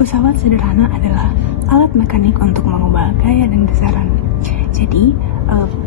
Pesawat sederhana adalah alat mekanik untuk mengubah gaya dan besaran. Jadi,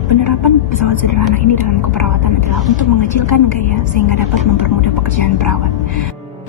penerapan pesawat sederhana ini dalam keperawatan adalah untuk mengecilkan gaya sehingga dapat mempermudah pekerjaan perawat.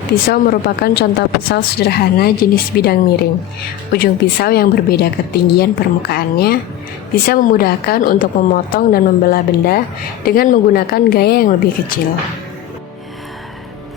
Pisau merupakan contoh pisau sederhana jenis bidang miring. Ujung pisau yang berbeda ketinggian permukaannya bisa memudahkan untuk memotong dan membelah benda dengan menggunakan gaya yang lebih kecil.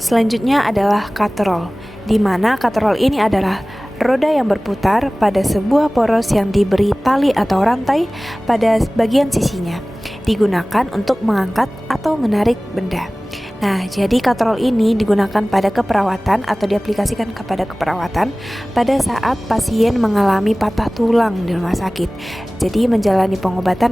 Selanjutnya adalah katrol, di mana katrol ini adalah roda yang berputar pada sebuah poros yang diberi tali atau rantai pada bagian sisinya, digunakan untuk mengangkat atau menarik benda. Nah, jadi katrol ini digunakan pada keperawatan atau diaplikasikan kepada keperawatan pada saat pasien mengalami patah tulang di rumah sakit. Jadi menjalani pengobatan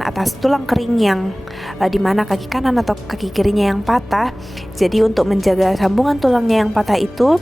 atas tulang kering yang di mana kaki kanan atau kaki kirinya yang patah. Jadi untuk menjaga sambungan tulangnya yang patah itu,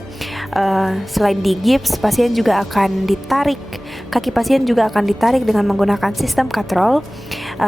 selain digips, pasien juga akan ditarik. Kaki pasien juga akan ditarik dengan menggunakan sistem katrol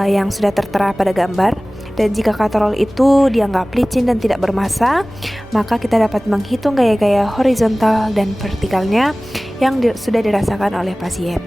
yang sudah tertera pada gambar. Dan jika katrol itu dianggap licin dan tidak bermassa, maka kita dapat menghitung gaya-gaya horizontal dan vertikalnya yang sudah dirasakan oleh pasien.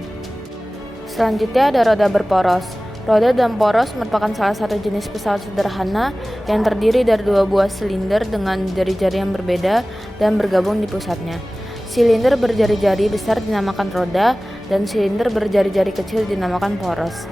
Selanjutnya ada roda berporos. Roda dan poros merupakan salah satu jenis pesawat sederhana yang terdiri dari dua buah silinder dengan jari-jari yang berbeda dan bergabung di pusatnya. Silinder berjari-jari besar dinamakan roda dan silinder berjari-jari kecil dinamakan poros.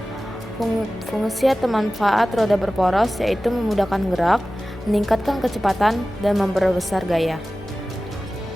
Fungsi atau manfaat roda berporos yaitu memudahkan gerak, meningkatkan kecepatan, dan memperbesar gaya.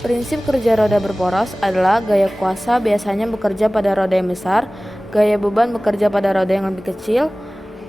Prinsip kerja roda berporos adalah gaya kuasa biasanya bekerja pada roda yang besar, gaya beban bekerja pada roda yang lebih kecil.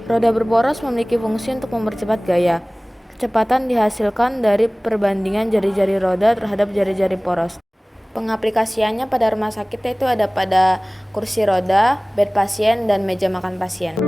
Roda berporos memiliki fungsi untuk mempercepat gaya. Kecepatan dihasilkan dari perbandingan jari-jari roda terhadap jari-jari poros. Pengaplikasiannya pada rumah sakit itu ada pada kursi roda, bed pasien, dan meja makan pasien.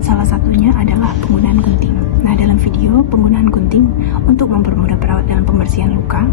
Salah satunya adalah penggunaan gunting. Nah, dalam video penggunaan gunting untuk mempermudah perawat dalam pembersihan luka,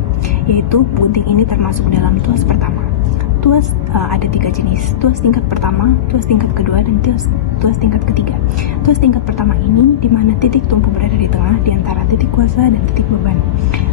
yaitu gunting ini termasuk dalam tuas pertama. Tuas ada 3 jenis, tuas tingkat pertama, tuas tingkat kedua, dan tuas tingkat ketiga. Tuas tingkat pertama ini di mana titik tumpu berada di tengah di antara titik kuasa dan titik beban.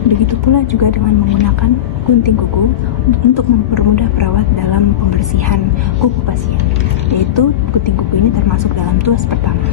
Begitu pula juga dengan menggunakan gunting kuku untuk mempermudah perawat dalam pembersihan kuku pasien, yaitu gunting kuku ini termasuk dalam tuas pertama.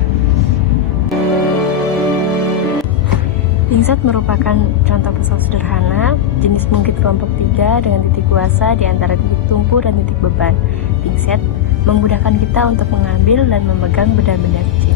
Pinset merupakan contoh pesawat sederhana jenis mungkit kelompok 3 dengan titik kuasa di antara titik tumpu dan titik beban. Pinset memudahkan kita untuk mengambil dan memegang benda-benda kecil.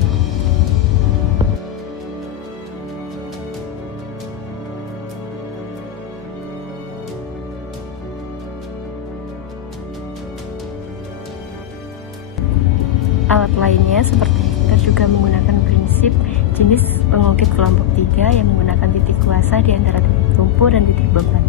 Alat lainnya seperti lifter juga menggunakan prinsip jenis pengungkit kelompok 3 yang menggunakan titik kuasa di antara titik tumpu dan titik beban.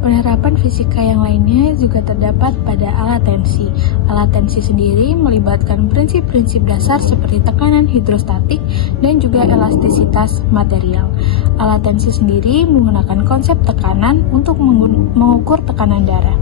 Penerapan fisika yang lainnya juga terdapat pada alat tensi. Alat tensi sendiri melibatkan prinsip-prinsip dasar seperti tekanan hidrostatik dan juga elastisitas material. Alat tensi sendiri menggunakan konsep tekanan untuk mengukur tekanan darah.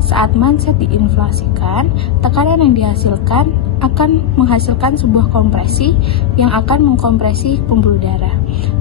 Saat manset diinflasikan, tekanan yang dihasilkan akan menghasilkan sebuah kompresi yang akan mengkompresi pembuluh darah,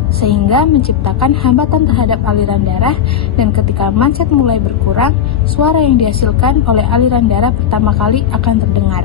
sehingga menciptakan hambatan terhadap aliran darah, dan ketika manset mulai berkurang, suara yang dihasilkan oleh aliran darah pertama kali akan terdengar.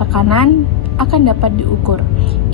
Tekanan akan dapat diukur.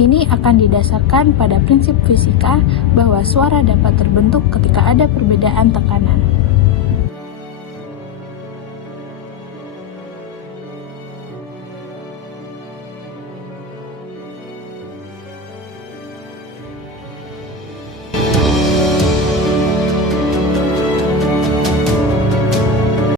Ini akan didasarkan pada prinsip fisika bahwa suara dapat terbentuk ketika ada perbedaan tekanan.